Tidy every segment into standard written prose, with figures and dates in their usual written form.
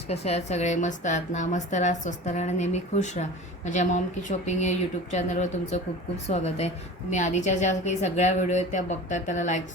Friends, कसे आहात सगळे? मस्त आहात ना? मस्त राहा, स्वस्त राहा आणि नेहमी खुश राहा. माझ्या मॉम की शॉपिंग या यूट्यूब चॅनलवर तुमचं खूप खूप स्वागत आहे. तुम्ही आधीच्या ज्या काही सगळ्या व्हिडिओ आहेत त्या बघताय, त्याला लाईक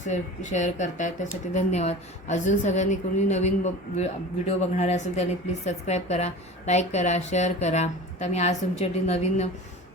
शेअर करताय, त्यासाठी धन्यवाद. अजून सगळ्यांनी कोणी नवीन व्हिडिओ बघणारे असेल त्यांनी प्लीज सबस्क्राईब करा, लाईक करा, शेअर करा. तर मी आज तुमच्यासाठी नवीन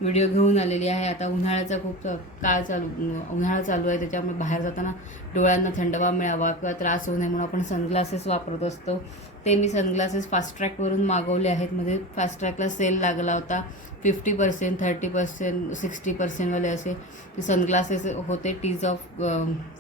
व्हिडिओ घेऊन आलेली आहे. आता उन्हाळ्याचा खूप उन्हाळा चालू आहे, त्याच्यामुळे बाहेर जाताना डोळ्यांना थंडावा मिळावा किंवा त्रास होऊ नये म्हणून आपण सनग्लासेस वापरत असतो. ते मी सनग्लासेस फास्ट्रॅकवरून मागवले आहेत. मध्ये फास्ट्रॅकला सेल लागला होता. 50%, 30%, 60%वाले असे सनग्लासेस होते टीज ऑफ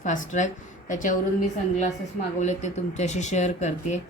फास्ट्रॅक. त्याच्यावरून मी सनग्लासेस मागवले, ते तुमच्याशी शेअर करते.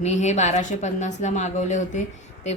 मी हे 1250ला मागवले होते. ते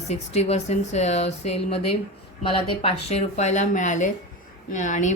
60% सेलमध्ये मला ते 500 रुपयाला मिळाले आणि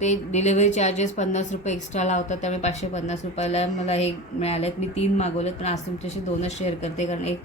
ते डिलिव्हरी चार्जेस 50 रुपये एक्स्ट्रा लावतात, त्यामुळे 550 रुपयाला मला हे मिळालेत. मी 3 मागवलेत, पण आज तुमच्याशी 2च शेअर करते, कारण एक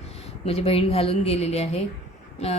माझी बहीण घालून गेलेली आहे,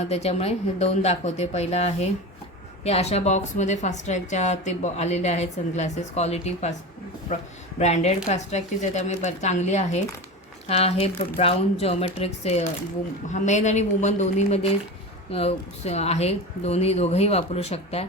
त्याच्यामुळे हे 2 दाखवते. पहिला आहे हे अशा बॉक्समध्ये फास्ट्रॅकच्या ते आलेले आहेत सनग्लासेस. क्वालिटी ब्रँडेड फास्ट्रॅकचीच आहे, त्यामुळे चांगली आहे. हा आहे ब्राऊन जॉमेट्रिक्स. हा मेन आणि वुमन दोन्हीमध्ये आहे, दोघंही वापरू शकता.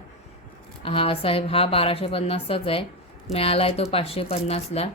हा असा आहे. हा 1250चाच आहे, मिळाला आहे तो 550ला.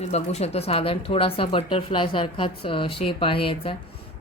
मी बघू शकतो साधारण थोडासा बटरफ्लायसारखाच शेप आहे याचा.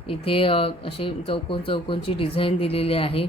इथे अशी चौकोनची डिझाईन दिलेली आहे.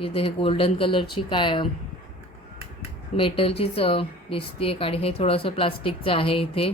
इथे हे गोल्डन कलरची मेटलचीच दिसते काडी. हे थोडंसं प्लास्टिकचं आहे. इथे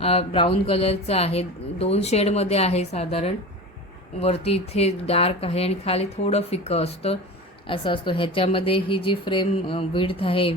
ब्राऊन कलरचं आहे. 2 शेडमध्ये आहे साधारण. वरती इथे डार्क आहे आणि खाली थोडं फिकं असतं, असं असतो. ह्याच्यामध्ये ही जी फ्रेम विड्थ आहे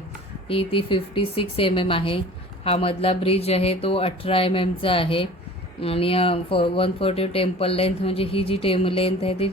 ती 56 mm आहे. हा मधला ब्रिज आहे तो 18 mmचा आहे आणि 140 टेम्पल लेंथ, म्हणजे ही जी लेंथ आहे ती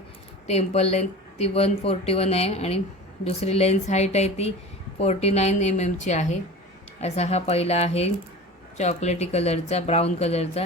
टेम्पल लेंथ ती 141 आहे आणि दुसरी लेन्स हाईट आहे ती 49 mmची आहे. असा हा पहिला आहे चॉकलेटी कलरचा, ब्राऊन कलरचा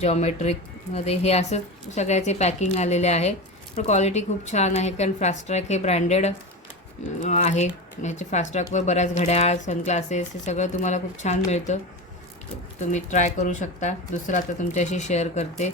जॉमेट्रिकमध्ये. हे असं सगळ्याचे पॅकिंग आलेले आहे, पण क्वालिटी खूप छान आहे, कारण फास्ट्रॅक हे ब्रँडेड आहे. ह्याचे फास्ट्रॅकवर बऱ्याच घड्याळ, सनग्लासेस हे सगळं तुम्हाला खूप छान मिळतं. तुम्ही ट्राय करू शकता. दुसरा आता तुमच्याशी शेअर करते.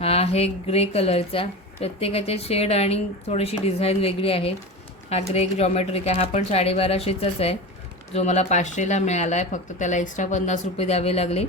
हा आहे ग्रे कलरचा. प्रत्येकाचे शेड आणि थोडीशी डिझाईन वेगळी आहे. हा ग्रे जॉमेट्रिक आहे. हा पण 1250चाच आहे, जो मला 500ला मिळाला आहे. फक्त त्याला एक्स्ट्रा 50 रुपये द्यावे लागले,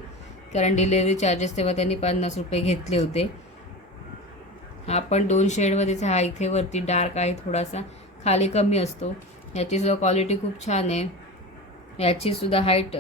कारण डिलेवरी चार्जेस तेव्हा त्यांनी 50 रुपये घेतले होते. हा पण 2 शेडमध्येच. हा इथे वरती डार्क आहे थोडासा, खाली कमी असतो. याचीसुद्धा क्वालिटी खूप छान आहे. याचीसुद्धा हाईट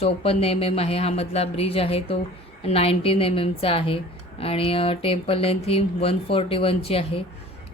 54 mm आहे. हा मधला ब्रिज आहे तो 19 mmचा आहे आणि टेम्पल लेंथ ही 141ची आहे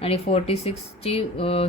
आणि 46ची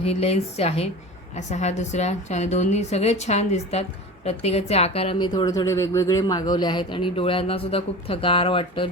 ही लेन्सची आहे. असा हा दुसरा छान. दोन्ही सगळे छान दिसतात. प्रत्येकाचे आकार आम्ही थोडे वेगवेगळे मागवले आहेत आणि डोळ्यांनासुद्धा खूप गार वाटतं.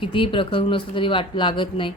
कितीही प्रखर असलं तरी लागत नाही,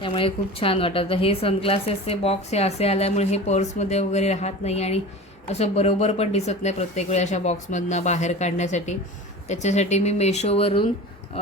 त्यामुळे खूप छान वाटतं. हे सनग्लासेसचे बॉक्स हे असे आल्यामुळे हे पर्समध्ये वगैरे राहत नाही आणि असं बरोबर पण दिसत नाही प्रत्येक वेळी अशा बॉक्समधनं बाहेर काढण्यासाठी. त्याच्यासाठी मी मेशोवरून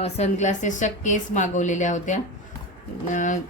सनग्लासेसच्या केस मागवलेल्या होत्या.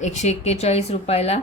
141 रुपयाला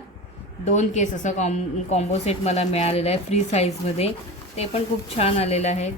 2 केस असा कॉम्बो सेट मला मिळालेला आहे फ्री साईजमध्ये. ते पण खूप छान आलेलं आहे.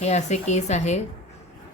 हे असे केस आहे.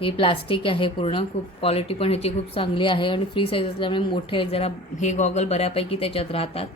ही प्लास्टिक आहे पूर्ण. खूप क्वालिटी पण ह्याची खूप चांगली आहे आणि फ्री साईज असल्यामुळे मोठे जरा हे गॉगल बऱ्यापैकी त्याच्यात राहतात.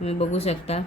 तुम्ही बघू शकता.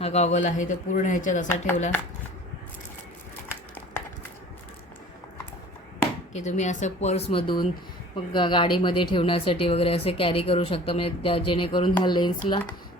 हा गॉगल आहे तर पूर्ण ह्याच्यात असा ठेवला की तुम्ही असं पर्समधून गाडीमध्ये ठेवण्यासाठी वगैरे असे कॅरी करू शकता, म्हणजे जेणेकरून ह्या लेन्सला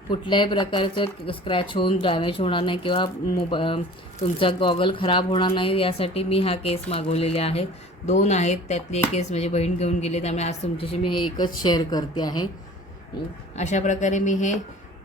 कुठल्याही प्रकारचं स्क्रॅच होऊन डॅमेज होणार नाही किंवा तुमचा गॉगल खराब होणार नाही, यासाठी मी हा केस मागवलेले आहे. 2 आहेत, त्यातली एक केस माझी बहीण घेऊन गेली, त्यामुळे आज तुमच्याशी मी हे एकच शेअर करते आहे. अशा प्रकारे मी हे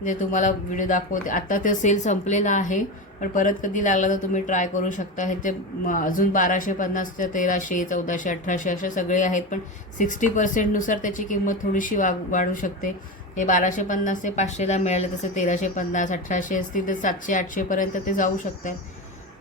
जे तुम्हाला व्हिडिओ दाखवते. आता ते सेल संपलेला आहे, पण परत कधी लागला तर तुम्ही ट्राय करू शकता. हे ते अजून 1250च्या 1300, 1400, 1800 असे सगळे आहेत, पण 60%नुसार त्याची किंमत थोडीशी वाढू शकते. हे 1250 ते 500ला मिळाले, तसं 1350, 1800 असतील तर 700, 800पर्यंत ते जाऊ शकतात.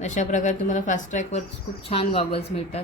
अशा प्रकारे तुम्हाला फास्ट्रॅकवर खूप छान गॉगल्स मिळतात.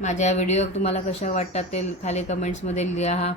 माझ्या व्हिडिओ तुम्हाला कशा वाटतात ते खाली कमेंट्समध्ये लिहा.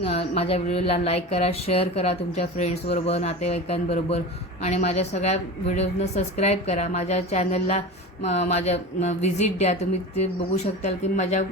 माझ्या व्हिडिओला लाईक करा, शेअर करा तुमच्या फ्रेंड्सबरोबर, नातेवाईकांबरोबर आणि माझ्या सगळ्या व्हिडिओजना सबस्क्राईब करा. माझ्या चॅनलला माझ्या व्हिजिट द्या. तुम्ही ते बघू शकताल की माझ्या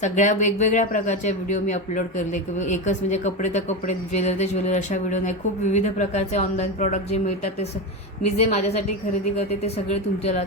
सगळ्या वेगवेगळ्या प्रकारच्या व्हिडिओ मी अपलोड करले. किंवा एकच म्हणजे कपडे तर कपडे, ज्वेलर ते ज्वेलर अशा व्हिडिओ नाही. खूप विविध प्रकारचे ऑनलाईन प्रॉडक्ट जे मिळतात ते मी जे माझ्यासाठी खरेदी करते ते सगळे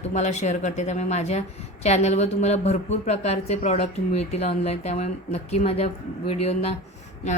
तुम्हाला शेअर करते. त्यामुळे माझ्या चॅनलवर तुम्हाला भरपूर प्रकारचे प्रॉडक्ट मिळतील ऑनलाईन. त्यामुळे नक्की माझ्या व्हिडिओंना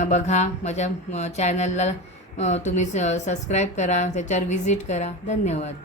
बघा. माझ्या चॅनलला तुम्ही सबस्क्राईब करा, त्याच्यावर व्हिजिट करा. धन्यवाद.